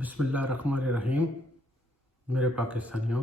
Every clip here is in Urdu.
بسم اللہ الرحمن الرحیم۔ میرے پاکستانیوں،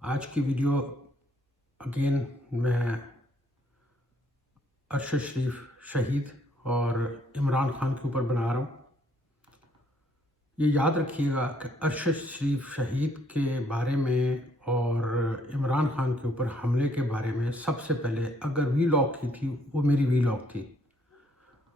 آج کی ویڈیو اگین میں ارشد شریف شہید اور عمران خان کے اوپر بنا رہا ہوں۔ یہ یاد رکھیے گا کہ ارشد شریف شہید کے بارے میں اور عمران خان کے اوپر حملے کے بارے میں سب سے پہلے اگر وی لاگ کی تھی وہ میری وی لاگ تھی۔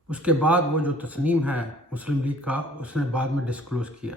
اس کے بعد وہ جو تسنیم ہے مسلم لیگ کا، اس نے بعد میں ڈسکلوز کیا۔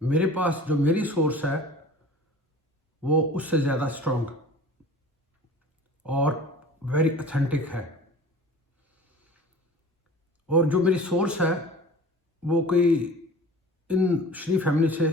میرے پاس جو میری سورس ہے وہ اس سے زیادہ اسٹرانگ اور ویری اتھینٹک ہے، اور جو میری سورس ہے وہ کوئی ان شریف فیملی سے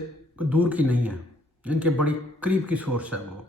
دور کی نہیں ہے، ان کے بڑی قریب کی سورس ہے۔ وہ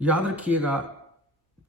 یاد رکھیے گا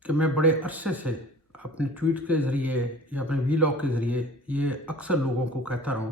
کہ میں بڑے عرصے سے اپنے ٹویٹ کے ذریعے یا اپنے وی لاگ کے ذریعے یہ اکثر لوگوں کو کہتا رہا ہوں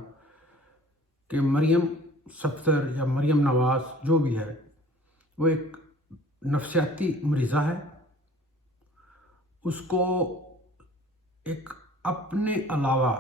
کہ مریم صفدر یا مریم نواز جو بھی ہے وہ ایک نفسیاتی مریضہ ہے۔ اس کو ایک اپنے علاوہ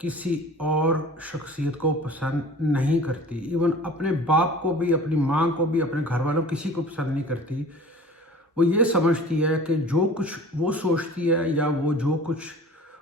کسی اور شخصیت کو پسند نہیں کرتی، ایون اپنے باپ کو بھی، اپنی ماں کو بھی، اپنے گھر والوں کسی کو پسند نہیں کرتی۔ وہ یہ سمجھتی ہے کہ جو کچھ وہ سوچتی ہے یا وہ جو کچھ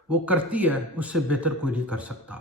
وہ کرتی ہے اس سے بہتر کوئی نہیں کر سکتا۔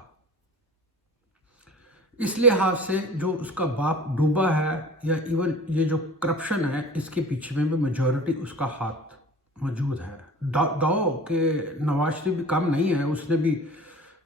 اس لحاظ سے جو اس کا باپ ڈوبا ہے یا ایون یہ جو کرپشن ہے اس کے پیچھے میں بھی میجورٹی اس کا ہاتھ موجود ہے۔ داؤ کہ نواز شریف بھی کم نہیں ہے، اس نے بھی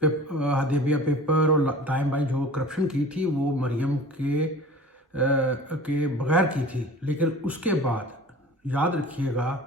حدیبیہ پیپر اور دائیں بائیں جو کرپشن کی تھی وہ مریم کے بغیر کی تھی، لیکن اس کے بعد یاد رکھیے گا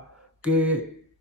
کہ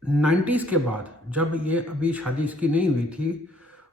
90s کے بعد جب یہ ابھی شادی اس کی نہیں ہوئی تھی،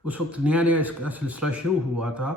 اس وقت نیا اس کا سلسلہ شروع ہوا تھا،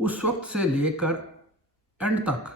اس وقت سے لے کر اینڈ تک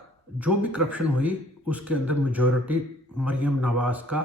جو بھی کرپشن ہوئی اس کے اندر میجورٹی مریم نواز کا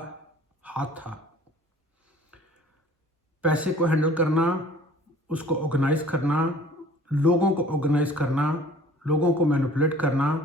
ہاتھ تھا۔ پیسے کو ہینڈل کرنا، اس کو آرگنائز کرنا، لوگوں کو آرگنائز کرنا، لوگوں کو مینپولیٹ کرنا،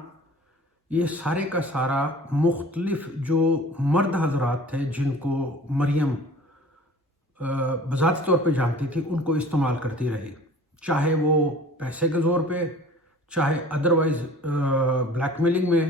یہ سارے کا سارا مختلف جو مرد حضرات تھے جن کو مریم بذاتی طور پہ جانتی تھی ان کو استعمال کرتی رہی، چاہے وہ پیسے کے زور پہ، چاہے ادروائز بلیک میلنگ میں،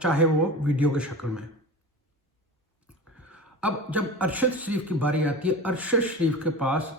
چاہے وہ ویڈیو کے شکل میں۔ اب جب ارشد شریف کی باری آتی ہے، ارشد شریف کے پاس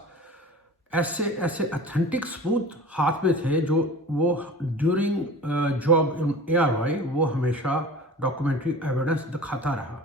ایسے اتھینٹک ثبوت ہاتھ میں تھے جو وہ ڈیورنگ جاب ان ARY وہ ہمیشہ ڈاکومنٹری ایویڈنس دکھاتا رہا،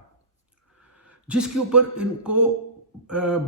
جس کے اوپر ان کو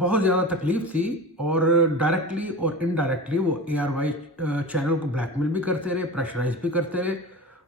بہت زیادہ تکلیف تھی، اور ڈائریکٹلی اور انڈائریکٹلی وہ ARY چینل کو بلیک میل بھی کرتے رہے، پریشرائز بھی کرتے رہے،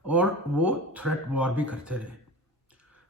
اور وہ تھریٹ وار بھی کرتے رہے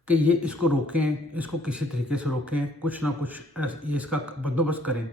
کہ یہ اس کو روکیں، اس کو کسی طریقے سے روکیں، کچھ نہ کچھ یہ اس کا بندوبست کریں۔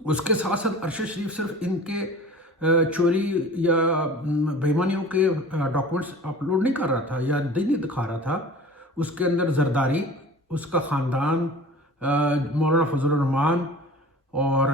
اس کے ساتھ ساتھ ارشد شریف صرف ان کے چوری یا بےایمانیوں کے ڈاکومنٹس اپلوڈ نہیں کر رہا تھا یا نہیں دکھا رہا تھا، اس کے اندر زرداری، اس کا خاندان، مولانا فضل الرحمان اور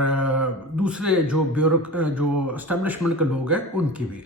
دوسرے جو اسٹیبلشمنٹ کے لوگ ہیں ان کی بھی۔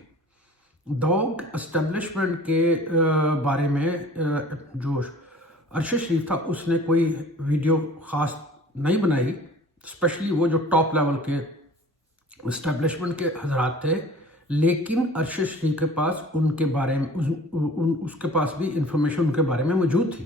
اسٹیبلشمنٹ کے بارے میں جو ارشد شریف تھا اس نے کوئی ویڈیو خاص نہیں بنائی، اسپیشلی وہ جو ٹاپ لیول کے اسٹیبلشمنٹ کے حضرات تھے، لیکن ارشد شریف کے پاس ان کے بارے میں اس کے پاس بھی انفارمیشن ان کے بارے میں موجود تھی،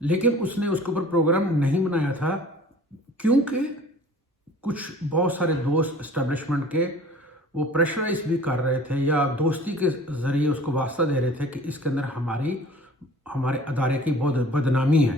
لیکن اس نے اس کے اوپر پروگرام نہیں بنایا تھا کیونکہ کچھ بہت سارے دوست اسٹیبلشمنٹ کے وہ پریشرائز بھی کر رہے تھے یا دوستی کے ذریعے اس کو واسطہ دے رہے تھے کہ اس کے اندر ہمارے ادارے کی بہت بدنامی ہے۔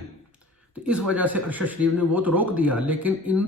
تو اس وجہ سے ارشد شریف نے وہ تو روک دیا، لیکن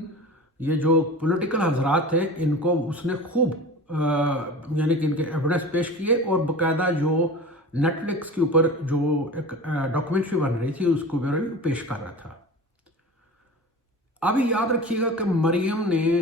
یہ جو پولیٹیکل حضرات تھے ان کو اس نے خوب یعنی کہ ان کے ایویڈنس پیش کیے، اور باقاعدہ جو نیٹ فلکس کے اوپر جو ایک ڈاکومنٹری بن رہی تھی اس کو بھی پیش کر رہا تھا۔ ابھی یاد رکھیے گا کہ مریم نے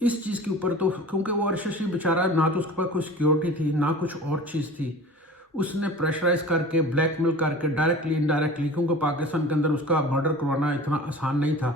اس چیز کے اوپر تو کیونکہ وہ ارشد شریف بیچارہ نہ تو اس کے پاس کوئی سیکیورٹی تھی نہ کچھ اور چیز تھی، اس نے پریشرائز کر کے بلیک میل کر کے ڈائریکٹلی انڈائریکٹلی، کیونکہ پاکستان کے اندر اس کا مرڈر کروانا اتنا آسان نہیں تھا،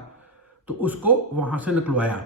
تو اس کو وہاں سے نکلوایا،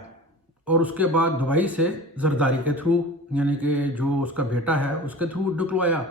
اور اس کے بعد دبئی سے زرداری کے تھرو، یعنی کہ جو اس کا بیٹا ہے اس کے تھرو نکلوایا،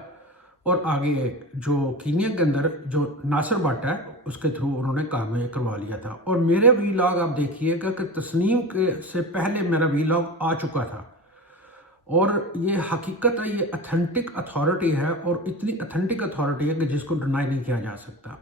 اور آگے جو کینیا کے اندر جو ناصر بٹ ہے اس کے تھرو انہوں نے کام کروا لیا تھا. اور میرے ویلاگ آپ دیکھیے گا کہ تسنیم سے پہلے میرا ویلاگ آ چکا تھا, اور یہ حقیقت ہے, یہ اتھینٹک اتھارٹی ہے, اور اتنی اتھینٹک اتھارٹی ہے کہ جس کو ڈینائی نہیں کیا جا سکتا.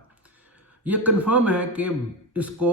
یہ کنفرم ہے کہ اس کو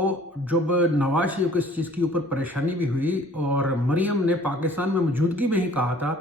جب نواز شریف کو اس چیز کے اوپر پریشانی بھی ہوئی, اور مریم نے پاکستان میں موجودگی میں ہی کہا تھا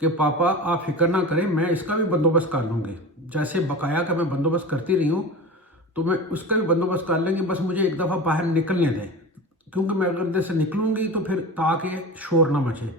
کہ پاپا آپ فکر نہ کریں, میں اس کا بھی بندوبست کر لوں گی, جیسے بقایا کا میں بندوبست کرتی رہی ہوں تو میں اس کا بھی بندوبست کر لیں گی, بس مجھے ایک دفعہ باہر نکلنے دیں, کیونکہ میں اگر ادھر سے نکلوں گی تو پھر تاکہ شور نہ مچے.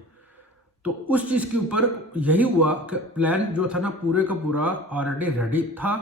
تو اس چیز کے اوپر یہی ہوا کہ پلان جو تھا نا پورے کا پورا آلریڈی ریڈی تھا,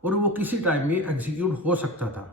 اور وہ کسی ٹائم میں ایگزیکیوٹ ہو سکتا تھا.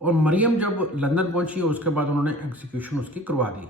اور مریم جب لندن پہنچی اس کے بعد انہوں نے ایگزیکیوشن اس کی کروا دی.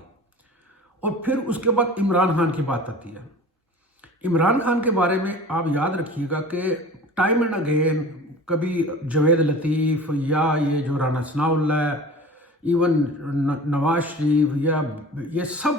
اور پھر اس کے بعد عمران خان کی بات آتی ہے. عمران خان کے بارے میں آپ یاد رکھیے گا کہ ٹائم اینڈ اگین کبھی جوید لطیف یا یہ جو رانا ثناء اللہ, ایون نواز شریف, یا یہ سب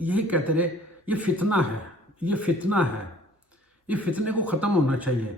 یہی کہتے رہے یہ فتنہ ہے, یہ فتنہ ہے, یہ فتنے کو ختم ہونا چاہیے.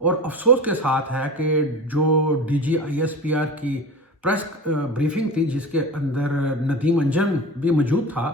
اور افسوس کے ساتھ ہے کہ جو D G I S P R کی پریس بریفنگ تھی جس کے اندر ندیم انجم بھی موجود تھا,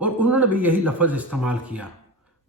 اور انہوں نے بھی یہی لفظ استعمال کیا,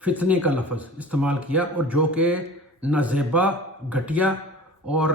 فتنے کا لفظ استعمال کیا, اور جو کہ نازیبا, گھٹیا اور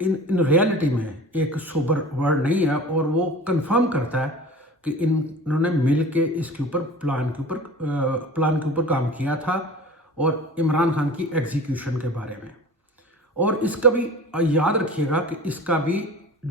ان ریالٹی میں ایک سوبر ورڈ نہیں ہے. اور وہ کنفرم کرتا ہے کہ انہوں نے مل کے اس کے اوپر پلان کے اوپر کام کیا تھا, اور عمران خان کی ایگزیکیوشن کے بارے میں. اور اس کا بھی یاد رکھیے گا کہ اس کا بھی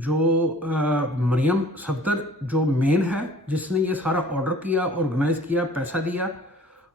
جو مریم صفدر جو مین ہے جس نے یہ سارا آرڈر کیا, آرگنائز کیا, پیسہ دیا,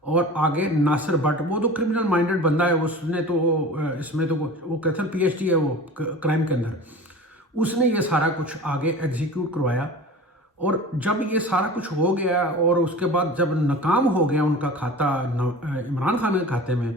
اور آگے ناصر بٹ وہ تو کرمنل مائنڈڈ بندہ ہے, اس نے تو اس میں تو وہ کہتے ہیں پی ایچ ڈی ہے وہ کرائم کے اندر, اس نے یہ سارا کچھ آگے ایگزیکیوٹ کروایا. اور جب یہ سارا کچھ ہو گیا اور اس کے بعد جب ناکام ہو گیا ان کا کھاتا عمران خان کے کھاتے میں,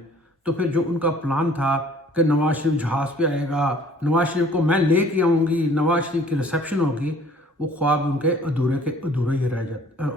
تو پھر جو ان کا پلان تھا کہ نواز شریف جہاز پہ آئے گا, نواز شریف کو میں لے کے آؤں گی, نواز شریف کی ریسیپشن ہوگی, وہ خواب ان کے ادھورے ہی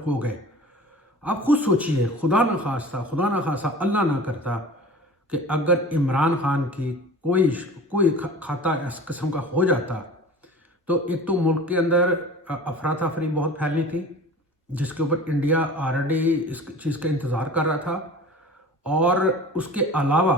ہو گئے. آپ خود سوچئے, خدا نہ خواستہ اللہ نہ کرتا کہ اگر عمران خان کی کوئی کھاتا اس قسم کا ہو جاتا, تو ایک تو ملک کے اندر افراتفری بہت پھیلنی تھی, جس کے اوپر انڈیا آلریڈی اس چیز کا انتظار کر رہا تھا. اور اس کے علاوہ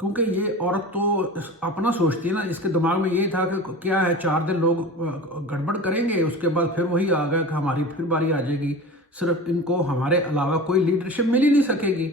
کیونکہ یہ عورت تو اپنا سوچتی ہے نا, اس کے دماغ میں یہ تھا کہ کیا ہے 4 دن لوگ گڑبڑ کریں گے, اس کے بعد پھر وہی آ گیا کہ ہماری پھر باری آ جائے گی, صرف ان کو ہمارے علاوہ کوئی لیڈرشپ مل ہی نہیں سکے گی,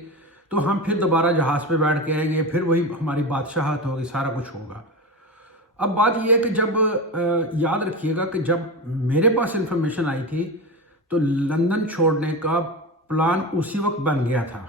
تو ہم پھر دوبارہ جہاز پہ بیٹھ کے آئیں گے, پھر وہی ہماری بادشاہت ہوگی, سارا کچھ ہوگا. اب بات یہ ہے کہ جب یاد رکھیے گا کہ جب میرے پاس انفارمیشن آئی تھی تو لندن چھوڑنے کا پلان اسی وقت بن گیا تھا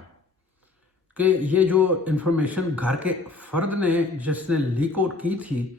کہ یہ جو انفارمیشن گھر کے فرد نے جس نے لیک آؤٹ کی تھی,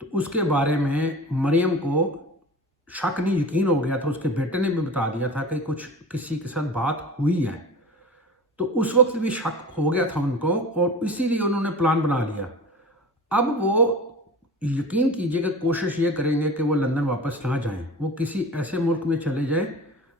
تو اس کے بارے میں مریم کو شک نہیں یقین ہو گیا تھا, اس کے بیٹے نے بھی بتا دیا تھا کہ کچھ کسی کے ساتھ بات ہوئی ہے, تو اس وقت بھی شک ہو گیا تھا ان کو, اور اسی لیے انہوں نے پلان بنا لیا. اب وہ یقین کیجئے کہ کوشش یہ کریں گے کہ وہ لندن واپس نہ جائیں, وہ کسی ایسے ملک میں چلے جائیں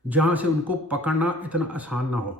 جہاں سے ان کو پکڑنا اتنا آسان نہ ہو.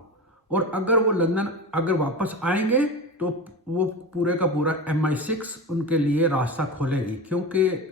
اور اگر وہ لندن اگر واپس آئیں گے تو وہ پورے کا پورا MI6 ان کے لیے راستہ کھولے گی, کیونکہ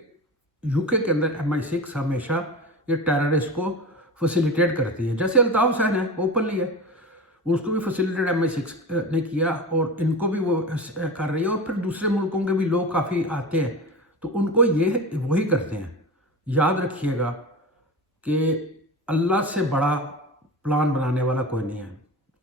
UK کے اندر MI6 ہمیشہ یہ ٹیررسٹ کو فیسیلیٹیٹ کرتی ہے, جیسے الطاف حسین ہے اوپنلی ہے, اس کو بھی فیسیلیٹیٹ MI6 نے کیا, اور ان کو بھی وہ کر رہی ہے, اور پھر دوسرے ملکوں کے بھی لوگ کافی آتے ہیں تو ان کو یہ وہی کرتے ہیں. یاد رکھیے گا کہ اللہ سے بڑا پلان بنانے والا کوئی نہیں ہے,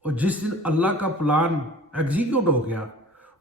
اور جس دن اللہ کا پلان ایگزیکیوٹ ہو گیا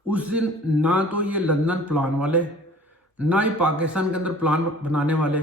اس دن نہ تو یہ لندن پلان والے, نہ ہی پاکستان کے اندر پلان بنانے والے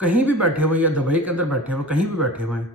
کہیں بھی بیٹھے ہوئے یا دبئی کے اندر بیٹھے ہوئے کہیں بھی بیٹھے ہوئے ہیں,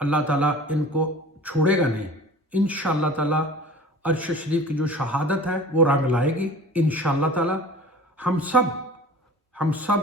اللہ تعالیٰ ان کو چھوڑے گا نہیں. انشاءاللہ تعالیٰ عرش شریف کی جو شہادت ہے وہ رنگ لائے گی انشاءاللہ تعالیٰ. ہم سب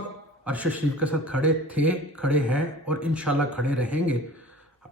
عرش شریف کے ساتھ کھڑے تھے, کھڑے ہیں, اور انشاءاللہ کھڑے رہیں گے.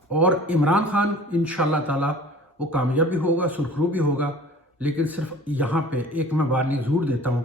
اور عمران خان انشاءاللہ تعالیٰ وہ کامیاب بھی ہوگا, سرخرو بھی ہوگا. لیکن صرف یہاں پہ ایک میں وارننگ ضرور دیتا ہوں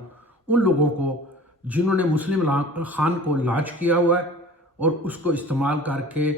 ان لوگوں کو جنہوں نے مسلم خان کو لانچ کیا ہوا ہے اور اس کو استعمال کر کے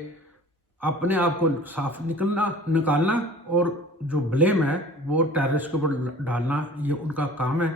اپنے آپ کو صاف نکالنا اور جو بلیم ہے وہ ٹیررسٹ کے اوپر ڈالنا یہ ان کا کام ہے.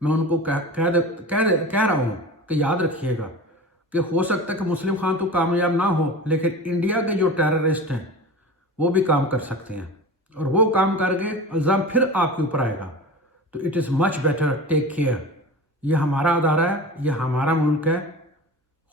میں ان کو کہہ رہا ہوں کہ یاد رکھیے گا کہ ہو سکتا ہے کہ مسلم خان تو کامیاب نہ ہو، لیکن انڈیا کے جو ٹیررسٹ ہیں وہ بھی کام کر سکتے ہیں، اور وہ کام کر کے الزام پھر آپ کے اوپر آئے گا. تو it is much better, take care. یہ ہمارا ادارہ ہے، یہ ہمارا ملک ہے.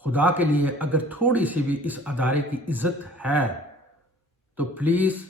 خدا کے لیے اگر تھوڑی سی بھی اس ادارے کی عزت ہے تو please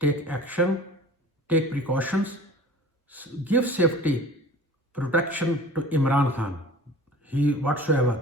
take action, take precautions, give safety protection to Imran Khan. Whatsoever,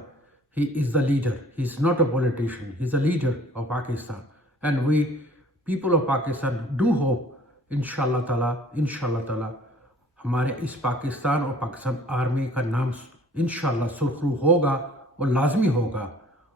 he is the leader. He is not a politician. He is a leader of Pakistan. And we, people of Pakistan, do hope, inshallah ta'ala, ہمارے اس پاکستان اور پاکستان آرمی کا نام انشاءاللہ سرخرو ہوگا اور لازمی ہوگا.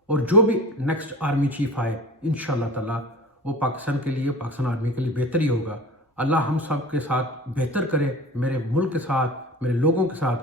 اور جو بھی نیکسٹ آرمی چیف آئے انشاءاللہ تعالی وہ پاکستان کے لیے، پاکستان آرمی کے لیے بہتر ہی ہوگا. اللہ ہم سب کے ساتھ بہتر کرے، میرے ملک کے ساتھ، میرے لوگوں کے ساتھ،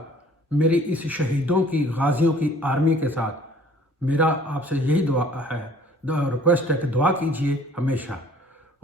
میری اس شہیدوں کی، غازیوں کی آرمی کے ساتھ. میرا آپ سے یہی دعا ہے، ریکویسٹ ہے کہ دعا کیجئے ہمیشہ.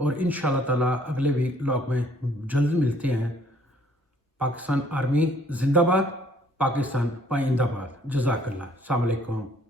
اور انشاءاللہ تعالی اگلے بھی ولاگ میں جلد ملتے ہیں. پاکستان آرمی زندہ باد، پاکستان پائندہ باد. جزاک اللہ. السلام علیکم.